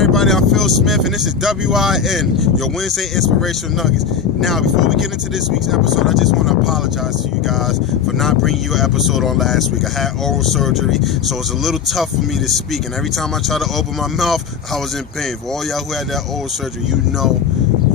everybody? I'm Phil Smith, and this is WIN, your Wednesday Inspirational Nuggets. Now, before we get into this week's episode, I just want to apologize to you guys for not bringing you an episode on last week. I had oral surgery, so it's a little tough for me to speak, and every time I try to open my mouth, I was in pain. For all y'all who had that oral surgery, you know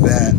that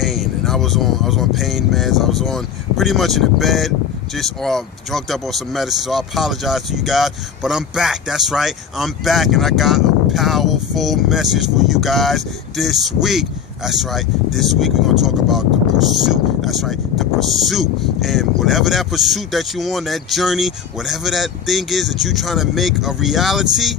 pain. And I was on pain meds. I was on pretty much in the bed, just drugged up on some medicine. So I apologize to you guys, but I'm back. That's right, I'm back, and I got a powerful message for you guys this week. That's right, this week we're going to talk about the pursuit. That's right, the pursuit. And whatever that pursuit that you on, that journey, whatever that thing is that you're trying to make a reality,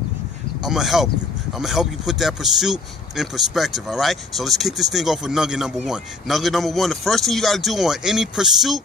I'm going to help you. I'm going to help you put that pursuit in perspective, all right? So let's kick this thing off with nugget number one. Nugget number one, the first thing you got to do on any pursuit,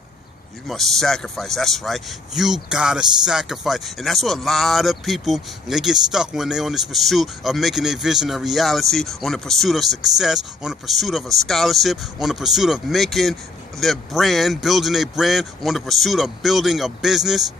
you must sacrifice. That's right. You gotta sacrifice. And that's what a lot of people, they get stuck when they're on this pursuit of making their vision a reality, on the pursuit of success, on the pursuit of a scholarship, on the pursuit of making their brand, building a brand, on the pursuit of building a business.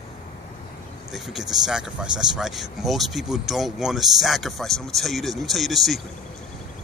They forget to sacrifice. That's right. Most people don't want to sacrifice. I'm gonna tell you this. Let me tell you the secret.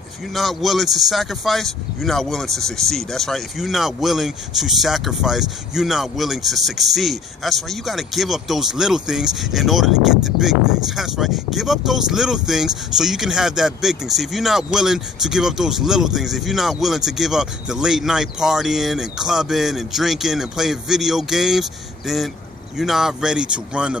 If you're not willing to sacrifice, you're not willing to succeed. That's right. If you're not willing to sacrifice, you're not willing to succeed. That's right. You got to give up those little things in order to get the big things. That's right. Give up those little things so you can have that big thing. See, if you're not willing to give up those little things, if you're not willing to give up the late night partying and clubbing and drinking and playing video games, then you're not ready to run a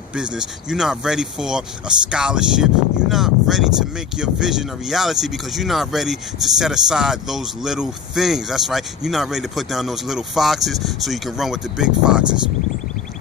business. You're not ready for a scholarship. You're not ready to make your vision a reality because you're not ready to set aside those little things. That's right. You're not ready to put down those little foxes so you can run with the big foxes.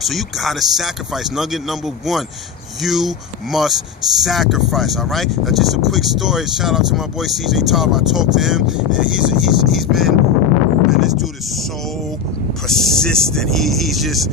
So you gotta sacrifice. Nugget number one, you must sacrifice. All right. Now, just a quick story. Shout out to my boy CJ Talb. I talked to him, and he's been, man, this dude is so persistent. He's just.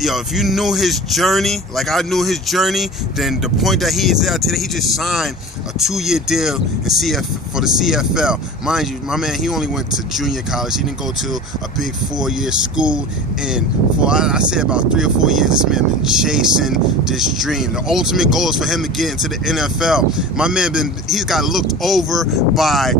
Yo, if you knew his journey, like I knew his journey, then the point that he is at today, he just signed a 2-year deal for the CFL. Mind you, my man, he only went to junior college. He didn't go to a big 4-year school. And for, I say about 3 or 4 years, this man been chasing this dream. The ultimate goal is for him to get into the NFL. My man, he's got looked over by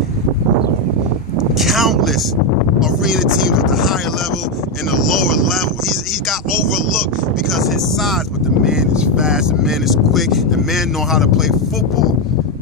countless arena teams at the higher level and the lower level. He's got overlooked because his size, but the man is fast, the man is quick, the man know how to play football.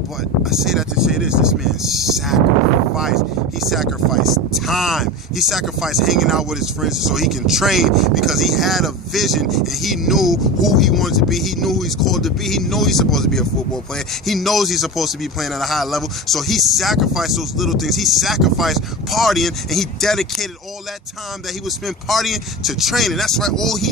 But I say that to say this man sacrificed. He sacrificed time. He sacrificed hanging out with his friends so he can train because he had a vision and he knew who he wanted to be. He knew who he's called to be. He knows he's supposed to be a football player. He knows he's supposed to be playing at a high level. So he sacrificed those little things. He sacrificed partying and he dedicated all that time that he would spend partying to training. That's right. All he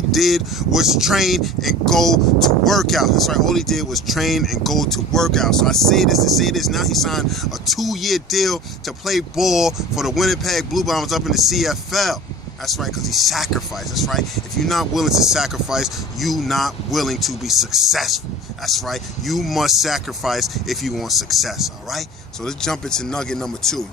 did was train and go to workout. That's right. All he did was train and go to workout. So I say this to say this. Now he signed a 2-year deal to play ball for the Winnipeg Blue Bombers up in the CFL. That's right, because he sacrificed. That's right. If you're not willing to sacrifice, you're not willing to be successful. That's right. You must sacrifice if you want success. All right. So let's jump into nugget number two.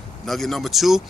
Nugget number two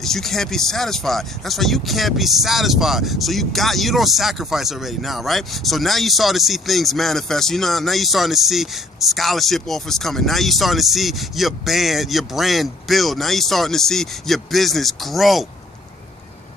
is you can't be satisfied. That's right. You can't be satisfied. So you don't sacrifice already now, right? So now you start to see things manifest. Now you're starting to see scholarship offers coming. Now you're starting to see your brand build. Now you're starting to see your business grow.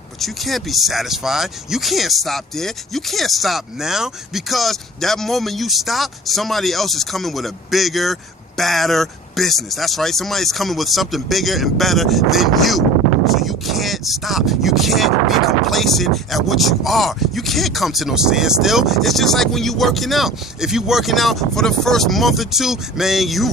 But you can't be satisfied. You can't stop there. You can't stop now because that moment you stop, somebody else is coming with a bigger, badder business. That's right. Somebody's coming with something bigger and better than you. So you can't stop. You can't be complacent at what you are. You can't come to no standstill. It's just like when you working out. If you working out for the first month or two, man, you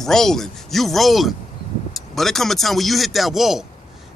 rolling. But there come a time when you hit that wall.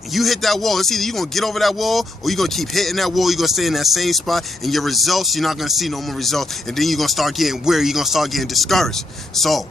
You hit that wall. It's either you're going to get over that wall or you're going to keep hitting that wall. You're going to stay in that same spot and your results, you're not going to see no more results. And then you're going to start getting weary. You're going to start getting discouraged. So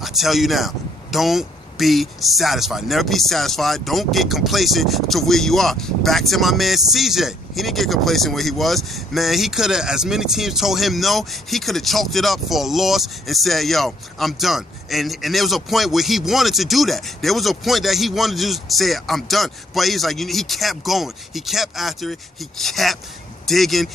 I tell you now, don't be satisfied. Never be satisfied. Don't get complacent to where you are. Back to my man CJ. He didn't get complacent where he was. Man, he could have, as many teams told him no, he could have chalked it up for a loss and said, yo, I'm done. And there was a point where he wanted to do that. There was a point that he wanted to say, I'm done. But he's like, he kept going. He kept after it. He kept digging.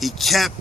He kept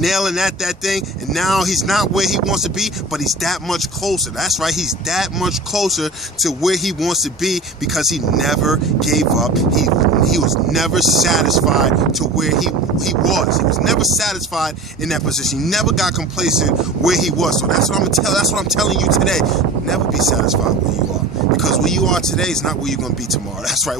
nailing at that thing, and now he's not where he wants to be, but he's that much closer. That's right, he's that much closer to where he wants to be because he never gave up. He was never satisfied to where he was. He was never satisfied in that position. He never got complacent where he was. So that's what I'm telling you today. Never be satisfied where you are, because where you are today is not where you're going to be tomorrow. That's right,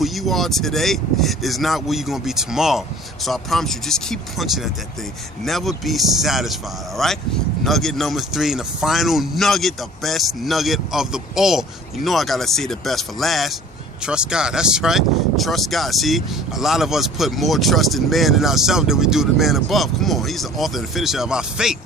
where you are today is not where you're going to be tomorrow. So I promise you, just keep punching at that thing. Never be satisfied, all right? Nugget number 3, and the final nugget, the best nugget of them all. You know I got to say the best for last. Trust God. That's right. Trust God. See, a lot of us put more trust in man than ourselves than we do the man above. Come on, he's the author and finisher of our faith.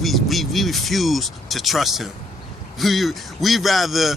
We refuse to trust him. We rather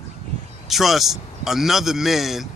trust another man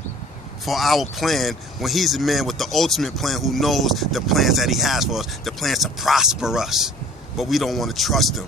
for our plan when he's the man with the ultimate plan, who knows the plans that he has for us, the plans to prosper us. But we don't want to trust him.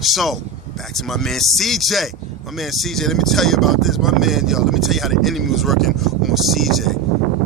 So, back to my man CJ. My man CJ, let me tell you about this. My man, let me tell you how the enemy was working on CJ.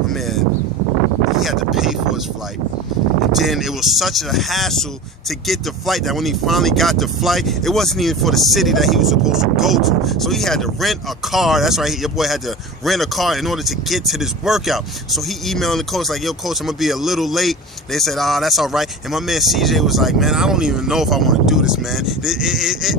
My man, he had to pay for his flight. And then it was such a hassle to get the flight that when he finally got the flight, it wasn't even for the city that he was supposed to go to. So he had to rent a car. That's right, your boy had to rent a car in order to get to this workout. So he emailed the coach like, yo, coach, I'm going to be a little late. They said, that's all right. And my man CJ was like, man, I don't even know if I want to do this, man.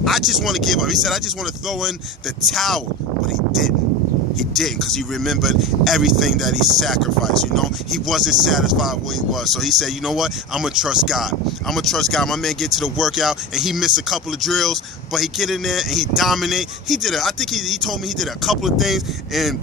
I just want to give up. He said, I just want to throw in the towel. But he didn't. He didn't, because he remembered everything that he sacrificed, He wasn't satisfied where he was. So he said, you know what? I'm going to trust God. I'm going to trust God. My man get to the workout, and he missed a couple of drills, but he get in there, and he dominate. He did it. I think he told me he did a couple of things, and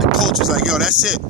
the coach was like, yo, that's it.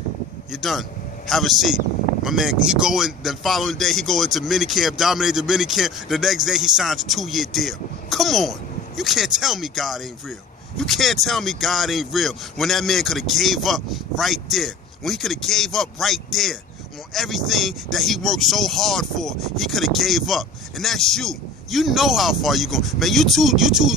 You're done. Have a seat. My man, he go in the following day, he go into minicamp, dominate the minicamp. The next day, he signs a 2-year deal. Come on. You can't tell me God ain't real. You can't tell me God ain't real when that man could have gave up right there. When he could have gave up right there on everything that he worked so hard for, he could have gave up. And that's you. You know how far you going. Man, you too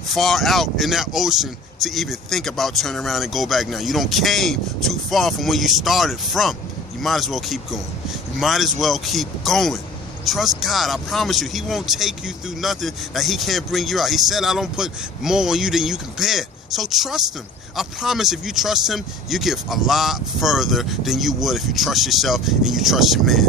far out in that ocean to even think about turning around and go back now. You don't came too far from where you started from. You might as well keep going. You might as well keep going. Trust God. I promise you, he won't take you through nothing that he can't bring you out. He said, I don't put more on you than you can bear. So trust him. I promise if you trust him, you get a lot further than you would if you trust yourself and you trust your man.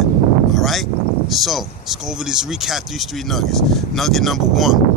All right? So let's go over this, recap these 3 nuggets. Nugget number 1.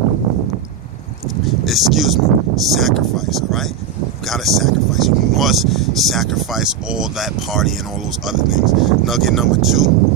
Sacrifice, all right? You gotta sacrifice. You must sacrifice all that party and all those other things. Nugget number 2.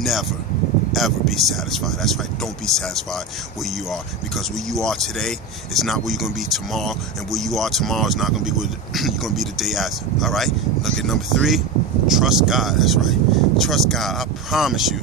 Never, ever be satisfied. That's right. Don't be satisfied where you are, because where you are today is not where you're going to be tomorrow, and where you are tomorrow is not going to be where you're going to be the day after. All right? Nugget number 3, trust God. That's right. Trust God. I promise you.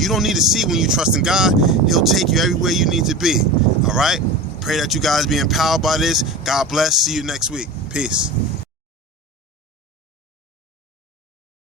You don't need to see when you trust in God. He'll take you everywhere you need to be. All right? Pray that you guys be empowered by this. God bless. See you next week. Peace.